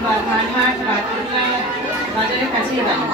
ধানহাট বাজারের কাছে বাড়ি।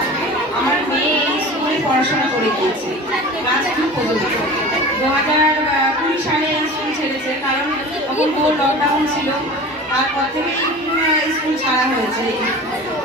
আমার মেয়ে এই স্কুলে পড়াশোনা করে গিয়েছে ক্লাস 2 পর্যন্ত। 2020 সালে এই স্কুল ছেড়েছে, কারণ তখন পুরো লকডাউন ছিল, তারপর থেকেই স্কুল ছাড়া হয়েছে।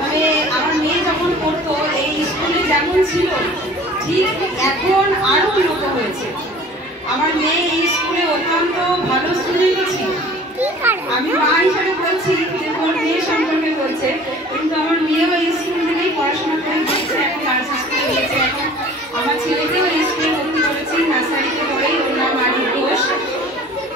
তবে আমার মেয়ে যখন পড়তো এই স্কুলে যেমন ছিল ঠিক এখন আরো উন্নত হয়েছে। আমার মেয়ে এই স্কুলে অত্যন্ত ভালো স্টুডেন্ট ছিল। আমি মা হিসাবে বলছি যে তোর মেয়ে সম্পর্কে বলছে, কিন্তু আমার মেয়েও এই স্কুল থেকেই পড়াশোনা করে গিয়েছে, এখন গার্লস স্কুলে গিয়েছে। এখন আমার ছেলেকেও এই স্কুলে ভর্তি করেছি, নার্সারিতে পড়েই। ওর নাম মানিক ঘোষ।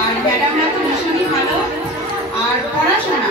আর ম্যাডামরা তো ভীষণই ভালো। আর পড়াশোনা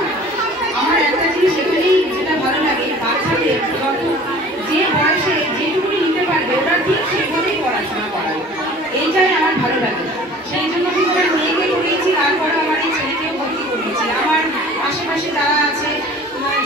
আমার একটা জিনিস এখানেই যেটা ভালো লাগে, বাচ্চাদের যত যে বয়সে যেটুকুনি নিতে পারবে ওরা ঠিক সেইভাবেই পড়াশোনা করায়, এইটাই আমার ভালো লাগে। সেই জন্য আমি আমার মেয়েকে করিয়েছি, তারপরে আমার এই ছেলেকেও ভর্তি করিয়েছি। আমার আশেপাশে যারা আছে,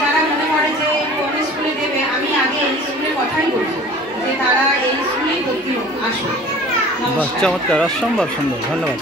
যারা মনে করে যে কোন স্কুলে দেবে, আমি আগে এই স্কুলের কথাই বলবো যে তারা এই স্কুলেই ভর্তি হোক, আসুন। চমৎকার, অসম্ভব সুন্দর, ধন্যবাদ।